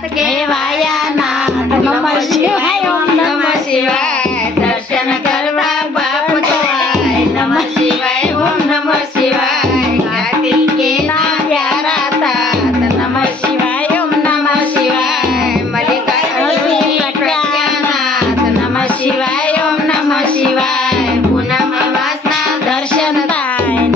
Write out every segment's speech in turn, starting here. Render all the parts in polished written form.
नाथ केवाया नाथ नमः शिवाय ओम नमः शिवाय दर्शन करवा बाप तवाय नमः शिवाय ओम नमः शिवाय घाटी के ना प्यारा तात नमः शिवाय ओम नमः शिवाय मल्लिकार्जुनी प्रज्ञानाथ नमः शिवाय ओम नमः शिवाय पूनम वासना दर्शन ताय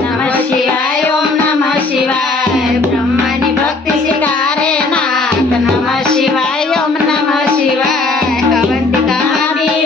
नमः शिवाय ओम नमः शिवाय ब्रह्मनि भक्ति शिकारे नाथ नमः शिवाय ओम नमः शिवाय अवंतिका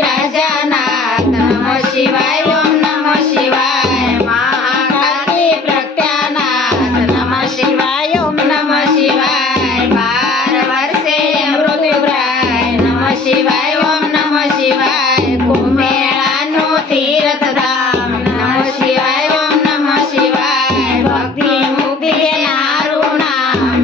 राजा नाथ नमः शिवाय ओम नमः शिवाय महाकाली प्रत्यानाथ नमः शिवाय ओम नमः शिवाय 12 वर्षे मृत्युराय नमः शिवाय ओम नमः शिवाय कुंभमेळानु तीर्थधाम नमः शिवाय ओम नमः शिवाय भक्ति मुक्ति देनारू नाम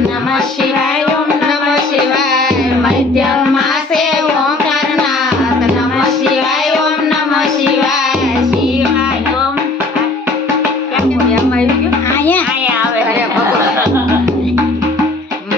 नमः शिवाय ओम नमः शिवाय मध्यम मासे ओंकारनाथ नमः शिवाय ओम नमः शिवाय शिवाय ओम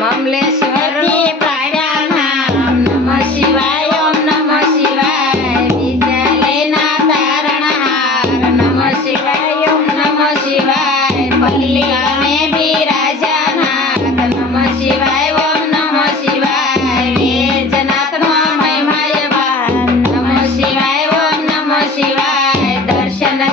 ममलेश्वरी पाड्या नाम नमः शिवाय ओम नमः शिवाय विद्यालयना तारणहार नमः शिवाय ओम नमः शिवाय पल्लिका में विराजनाथ नमः शिवाय ओम नमः शिवाय वेजनाथ महिमायवान नमः शिवाय ओम नमः शिवाय दर्शन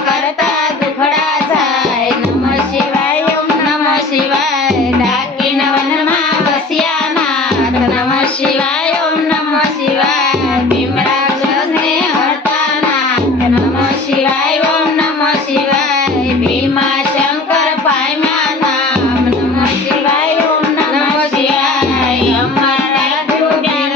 करता दुखड़ा जाय नमः शिवाय ओम नमः शिवाय डाकिन वनमा वस्यानाथ नमः शिवाय ओम नमः शिवाय भीमराक्षसने हरतानाथ नमः शिवाय ओम नमः शिवाय भीमा शंकर पायमानाम नमः शिवाय ओम नमः शिवाय अमराजु ज्ञान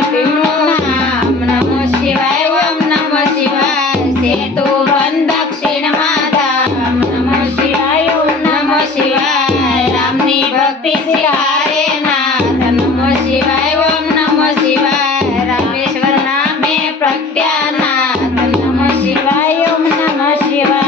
नाम नमः शिवाय ओम नमः शिवाय सेतु बंध दक्षिण माधाम नमः शिवाय ओम नमः शिवाय रामनी भक्ति सिहारे नाथ नमः शिवाय ओम नमः शिवाय रामेश्वर नामे प्रज्ञानाथ नमः शिवाय ओम नमः शिवाय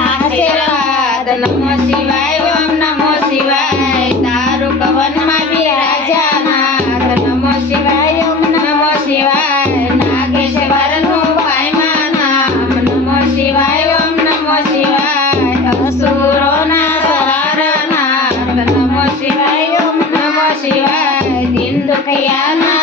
आशीर्वाद नमः शिवाय ओम नमः शिवाय दारुक वनमा विराजनाथ नमः शिवाय ओम नमः शिवाय नागेश्वर नु पायमानाम नमः शिवाय ओम नमः शिवाय असुरोना सहारनाथ नमः शिवाय ओम नमः शिवाय दिन दुखियाना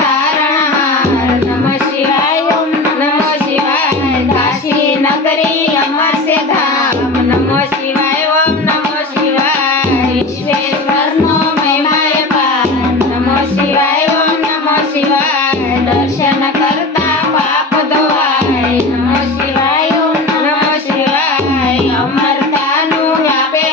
तारणहार नमः शिवाय ओम नमः शिवाय काशी नगरी अमर से धाम नमः शिवाय ओम नमः शिवाय विश्वेश्वर नो महिमाय पार नमः शिवाय ओम नमः शिवाय दर्शन करता पाप धोवाय नमः शिवाय ओम नमः शिवाय अमरतानु व्यापे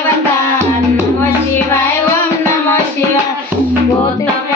वरदान नमः शिवाय ओम नमः शिवाय गौतम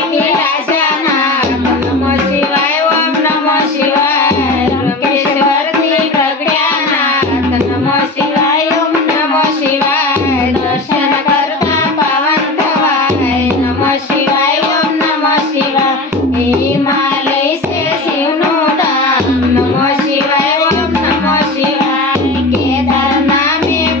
विराजनाथ नमः शिवाय ओम नमः शिवाय रमेश्वर प्रज्ञानाथ नमः शिवाय ओम नमः शिवाय दर्शन करता पावन थवाय नमः शिवाय ओम नमः शिवाय हिमालय से शिवनु धाम नमः शिवाय ओम नमः शिवाय केदारनाथ में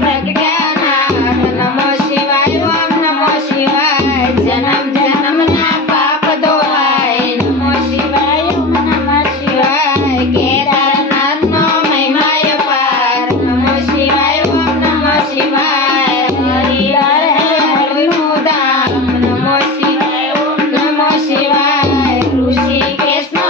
प्रज्ञानाथ नमः शिवाय ओम नमः शिवाय जन्म जन्म ना पाप धोवाय नमः शिवाय ओम नमः शिवाय केदारनाथ नो महिमाय पार नमः शिवाय ओम नमः शिवाय हरिहर हरनु धाम नमः शिवाय ओम नमः शिवाय ऋषिकेश नो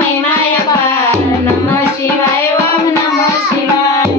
महिमाय पार नमः शिवाय ओम नमः शिवाय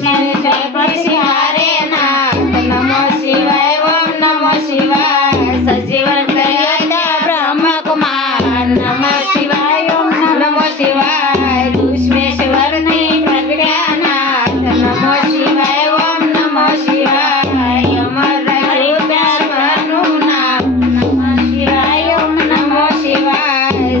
सिहारे नाथ नमः शिवाय ओम नमः शिवाय सजीवन करिया ब्रह्म कुमार नमः शिवाय ओम नमः शिवाय दुष्मेश्वर ने प्रज्ञानाथ नमः शिवाय ओम नमः शिवाय अमर रुद्रनु नाम नमः शिवाय ओम नमः शिवाय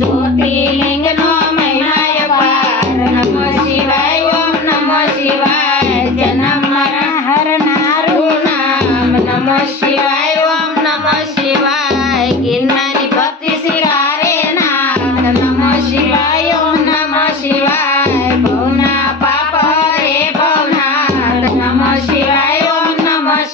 ज्योतिर्लिंग नो महिमाय पार नमः शिवाय ओम नमः शिवाय जन्म मरण हरनारू नाम नमः शिवाय ओम नमः शिवाय गिरनारी भक्ति सिरारे नाथ नमः शिवाय ओम नमः शिवाय भवना पाप हरे भवनाथ नमः शिवाय ओम नमः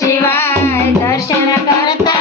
शिवाय दर्शन करता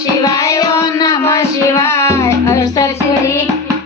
शिवाय ओम नमः शिवाय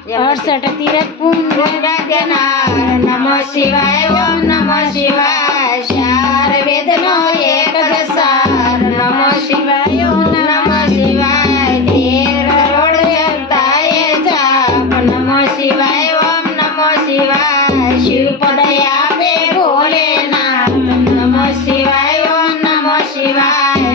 68 तीर्थ पुण्य देनार नमः शिवाय ओम नमः शिवाय 4 वेदनो एक सार नमः शिवाय ओम नमः शिवाय 13 करोड़ जपताए जाप नमः शिवाय ओम नमः शिवाय शिव पदया पे भोलेनाथ नमः शिवाय ओम नमः शिवाय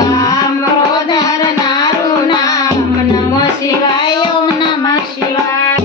काम क्रोध हरनारु नाम नमः शिवाय ओम नमः शिवाय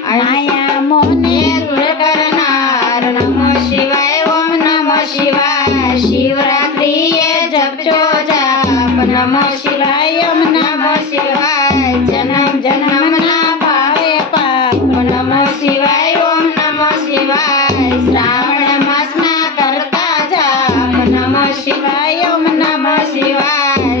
माया मोहने दूर करनार नमः शिवाय ओम नमः शिवाय शिवरात्रि ये जपजो जाप नमः शिवाय ओम नमः शिवाय जन्म जन्म ना पावे पाप नमः शिवाय ओम नमः शिवाय श्रावण मास ना करता जाप नमः शिवाय ओम नमः शिवाय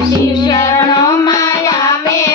शिव शरणो माया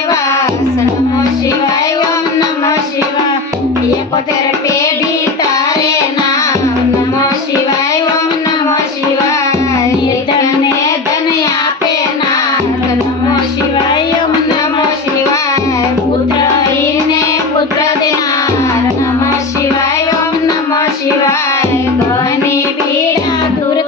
वास नमः शिवाय ओम नमः शिवाय 71 पेढ़ी तारे नाम नमः शिवाय ओम नमः शिवाय निर्धने धन आपे नाथ नमः शिवाय ओम नमः शिवाय पुत्रहीने पुत्र देनार नमः शिवाय ओम नमः शिवाय घनी पीड़ा दूर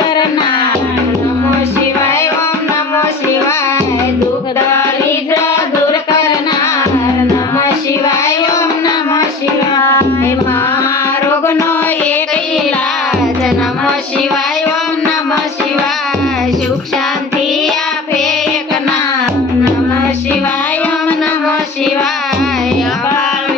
करनार नमः शिवाय ओम नमः शिवाय दुख दरिद्र दूर करनार नमः शिवाय ओम नमः शिवाय महारोग नो एक इलाज नमः शिवाय ओम नमः शिवाय सुख शांति आपे एक नाम नमः शिवाय ओम नमः शिवाय अकाल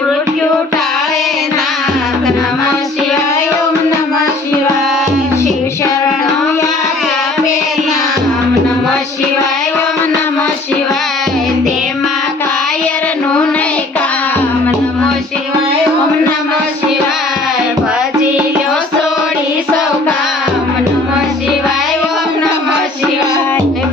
मृत्यु टाळे नाथ नमः शिवाय ओम नमः शिवाय शिव शरणो आपे नाम नमः शिवाय ओम नमः शिवाय तेमा कायर नु नहीं काम नमः शिवाय ओम नमः शिवाय भजी लो सोड़ी सौ काम नमः शिवाय ओम नमः शिवाय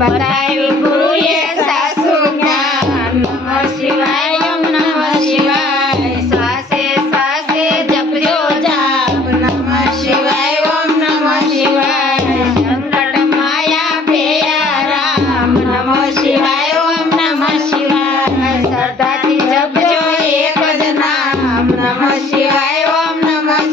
बताई गुरु ये सासु ज्ञान नमः शिवाय ओम नमः शिवाय सासे सासे जप जो जाप नमः शिवाय ओम नमः शिवाय संकट माया पेया राम नमः शिवाय ओम नमः शिवाय सदाची जप जो एक नाम नमः शिवाय ओम नमः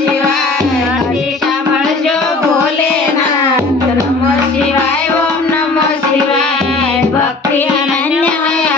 शिवाय सांभळ जो भोलेनाथ नमः शिवाय ओम नमः शिवाय भक्ति अनन्य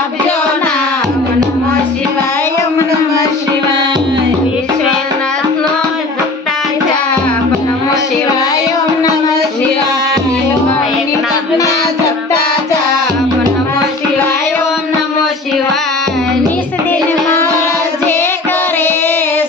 अब्जो नाम नमः शिवाय ओम नमः शिवाय विश्वनाथ नो जपता जाप नमः शिवाय ओम नमः शिवाय एकनाथ ना जपता जाप नमः शिवाय ओम नमः शिवाय निस दिन माळ जे करे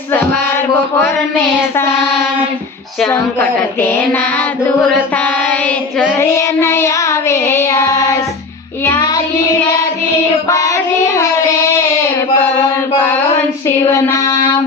सवार बपोर ने सांज संकट तेना दूर थाय जरे न आवे आस यादी व्याधी उपाधी हरे पवन पवन शिव नाम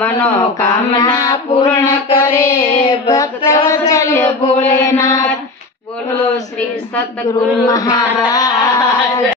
मनोकामना पूर्ण करे भक्त चल्य भोलेनाथ बोलो श्री सतगुरु महाराज।